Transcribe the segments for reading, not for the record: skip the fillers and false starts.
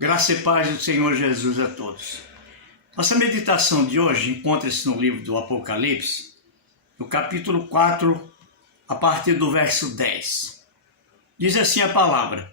Graça e paz do Senhor Jesus a todos. Nossa meditação de hoje encontra-se no livro do Apocalipse, no capítulo 4, a partir do verso 10. Diz assim a palavra: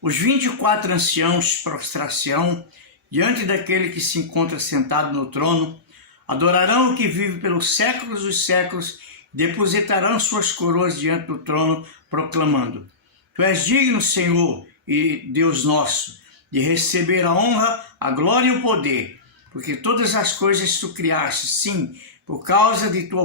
Os 24 anciãos prostrar-se-ão diante daquele que se encontra sentado no trono, adorarão o que vive pelos séculos dos séculos, depositarão suas coroas diante do trono, proclamando: Tu és digno, Senhor e Deus nosso, de receber a honra, a glória e o poder, porque todas as coisas tu criaste, sim, por causa de tua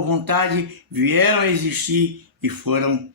vontade vieram a existir e foram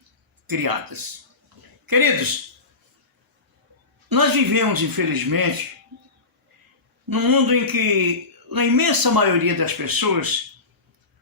criadas. Queridos, nós vivemos, infelizmente, num mundo em que a imensa maioria das pessoas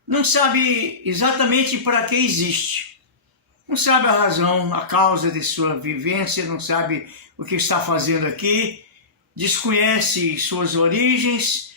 não sabe exatamente para que existe. Não sabe a razão, a causa de sua vivência, não sabe o que está fazendo aqui, desconhece suas origens,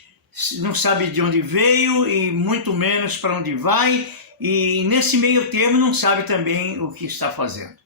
não sabe de onde veio e muito menos para onde vai, e nesse meio termo não sabe também o que está fazendo.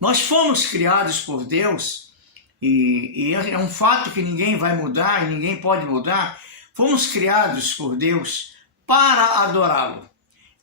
Nós fomos criados por Deus, e é um fato que ninguém vai mudar e ninguém pode mudar. Fomos criados por Deus para adorá-lo.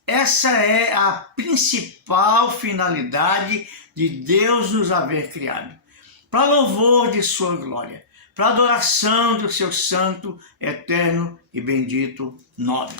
Essa é a principal finalidade de Deus nos haver criado. Para louvor de sua glória, para adoração do seu santo, eterno e bendito nome.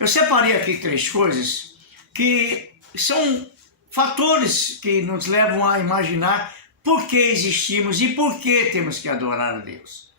Eu separei aqui 3 coisas que são fatores que nos levam a imaginar por que existimos e por que temos que adorar a Deus.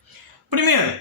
Primeiro,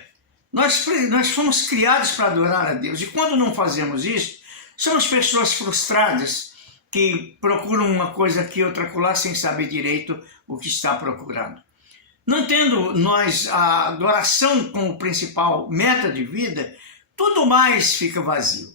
nós fomos criados para adorar a Deus, e quando não fazemos isso, somos pessoas frustradas que procuram uma coisa aqui, outra acolá, sem saber direito o que está procurando. Não tendo nós a adoração como principal meta de vida, tudo mais fica vazio.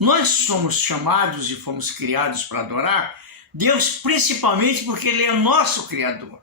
Nós somos chamados e fomos criados para adorar Deus principalmente porque Ele é nosso Criador.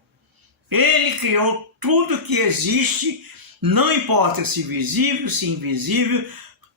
Ele criou tudo que existe, não importa se visível, se invisível,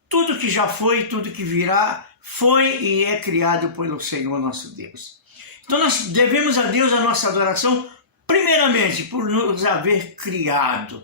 tudo que já foi e tudo que virá foi e é criado pelo Senhor nosso Deus. Então nós devemos a Deus a nossa adoração, primeiramente por nos haver criado.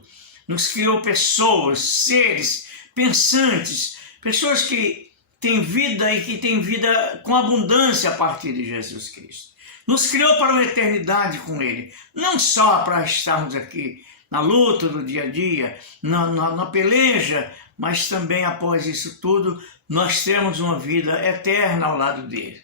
Nos criou pessoas, seres, pensantes, pessoas que têm vida e que têm vida com abundância a partir de Jesus Cristo. Nos criou para uma eternidade com Ele, não só para estarmos aqui na luta do dia a dia, na peleja, mas também após isso tudo, nós temos uma vida eterna ao lado dele.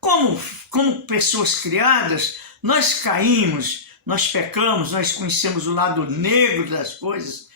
Como pessoas criadas, nós caímos, nós pecamos, nós conhecemos o lado negro das coisas,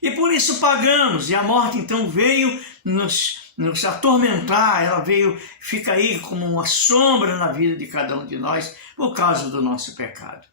e por isso pagamos, e a morte então veio nos atormentar, ela veio, fica aí como uma sombra na vida de cada um de nós, por causa do nosso pecado.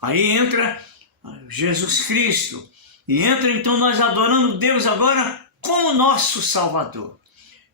Aí entra Jesus Cristo, e entra então nós adorando Deus agora como nosso Salvador.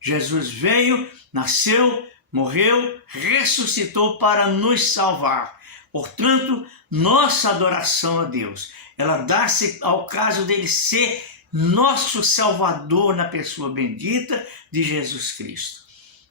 Jesus veio, nasceu, morreu, ressuscitou para nos salvar. Portanto, nossa adoração a Deus, ela dá-se ao caso dele ser nosso Salvador na pessoa bendita de Jesus Cristo.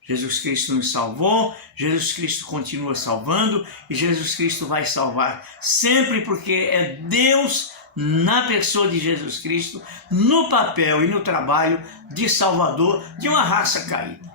Jesus Cristo nos salvou, Jesus Cristo continua salvando e Jesus Cristo vai salvar sempre, porque é Deus na pessoa de Jesus Cristo, no papel e no trabalho de Salvador de uma raça caída.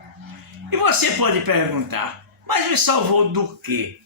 E você pode perguntar, mas me salvou do quê?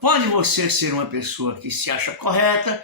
Pode você ser uma pessoa que se acha correta,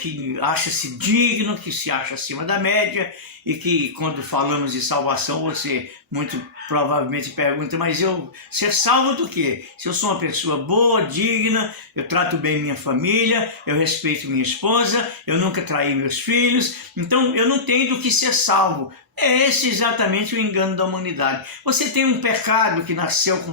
que acha-se digno, que se acha acima da média, e que quando falamos de salvação você muito provavelmente pergunta, mas eu ser salvo do quê? Se eu sou uma pessoa boa, digna, eu trato bem minha família, eu respeito minha esposa, eu nunca traí meus filhos, então eu não tenho do que ser salvo. É esse exatamente o engano da humanidade. Você tem um pecado que nasceu com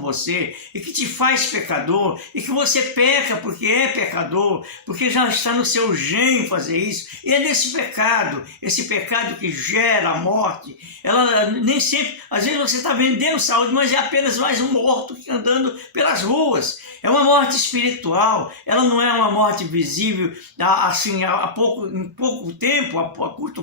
você e que te faz pecador, e que você peca porque é pecador, porque já está no seu gene fazer isso. E é desse pecado, esse pecado que gera a morte. Ela nem sempre, às vezes você está vendendo saúde, mas é apenas mais um morto andando pelas ruas. É uma morte espiritual, ela não é uma morte visível assim, em pouco tempo, a curto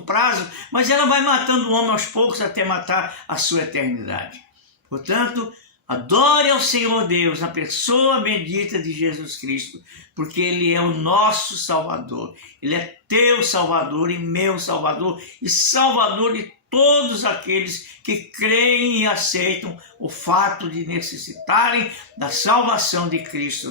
prazo, mas ela vai matando o homem aos poucos até matar a sua eternidade. Portanto, Adore ao Senhor Deus, a pessoa bendita de Jesus Cristo, porque Ele é o nosso Salvador. Ele é teu Salvador e meu Salvador e Salvador de todos aqueles que creem e aceitam o fato de necessitarem da salvação de Cristo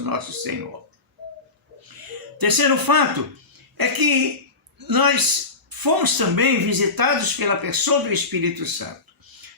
nosso Senhor. Terceiro fato é que nós fomos também visitados pela pessoa do Espírito Santo.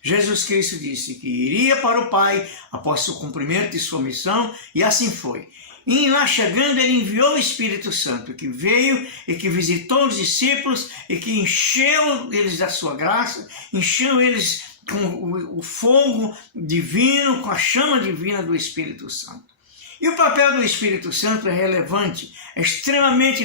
Jesus Cristo disse que iria para o Pai após o cumprimento de sua missão, e assim foi. E lá chegando, ele enviou o Espírito Santo, que veio e que visitou os discípulos e que encheu eles da sua graça, encheu eles com o fogo divino, com a chama divina do Espírito Santo. E o papel do Espírito Santo é relevante, é extremamente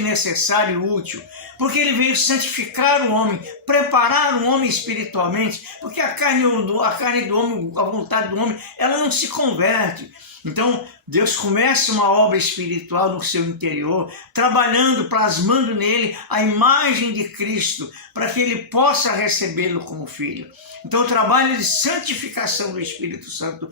necessário e útil, porque ele veio santificar o homem, preparar o homem espiritualmente, porque a carne do homem, a vontade do homem, ela não se converte. Então, Deus começa uma obra espiritual no seu interior, trabalhando, plasmando nele a imagem de Cristo, para que ele possa recebê-lo como filho. Então, o trabalho de santificação do Espírito Santo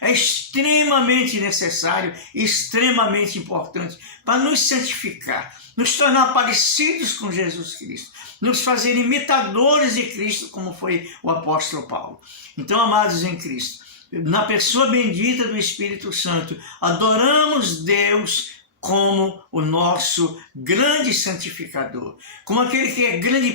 é extremamente necessário e extremamente importante para nos santificar, nos tornar parecidos com Jesus Cristo, nos fazer imitadores de Cristo, como foi o apóstolo Paulo. Então, amados em Cristo, na pessoa bendita do Espírito Santo, adoramos Deus como o nosso grande santificador, como aquele que é grande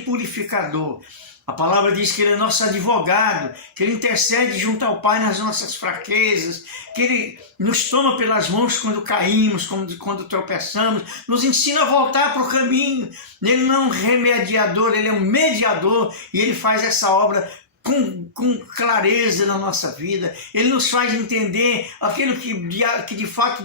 purificador. A palavra diz que ele é nosso advogado, que ele intercede junto ao Pai nas nossas fraquezas, que ele nos toma pelas mãos quando caímos, quando tropeçamos, nos ensina a voltar para o caminho. Ele não é um remediador, ele é um mediador, e ele faz essa obra com clareza na nossa vida. Ele nos faz entender aquilo que de fato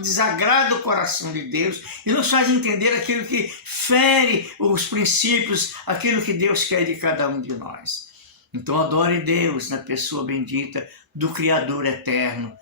desagrada o coração de Deus, e nos faz entender aquilo que fere os princípios, aquilo que Deus quer de cada um de nós. Então adore Deus na pessoa bendita do Criador eterno.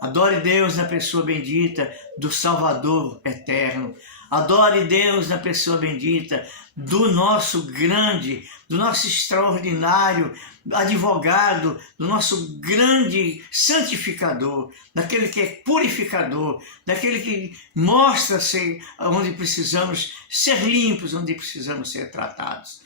Adore Deus na pessoa bendita do Salvador eterno. Adore Deus na pessoa bendita do nosso grande, do nosso extraordinário advogado, do nosso grande santificador, daquele que é purificador, daquele que mostra-se onde precisamos ser limpos, onde precisamos ser tratados.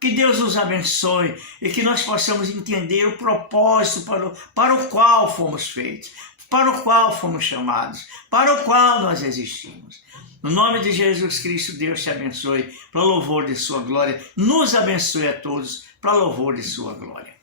Que Deus nos abençoe e que nós possamos entender o propósito para o qual fomos feitos, para o qual fomos chamados, para o qual nós existimos. No nome de Jesus Cristo, Deus te abençoe para louvor de sua glória. Nos abençoe a todos para louvor de sua glória.